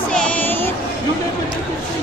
say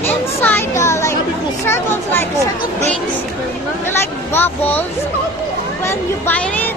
inside the circle things, they're like bubbles. When you bite it,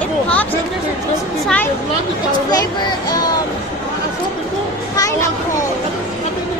it pops and there's a juice inside. It's flavor pineapple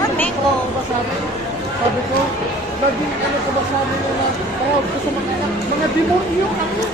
or mango. Sabi ko, naging ano ko ba sabi nyo na tawag ko sa mga demonyo ako.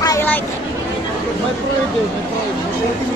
I like it. May pwede, may pwede.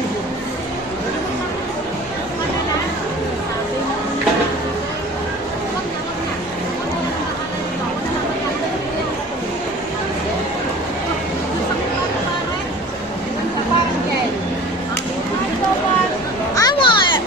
I want it.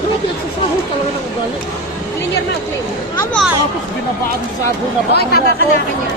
Grabe, sa sahod talaga ng ugali. I want it. Tapos binabaan sa sahod na ba? Hoy, tabaka na kanya.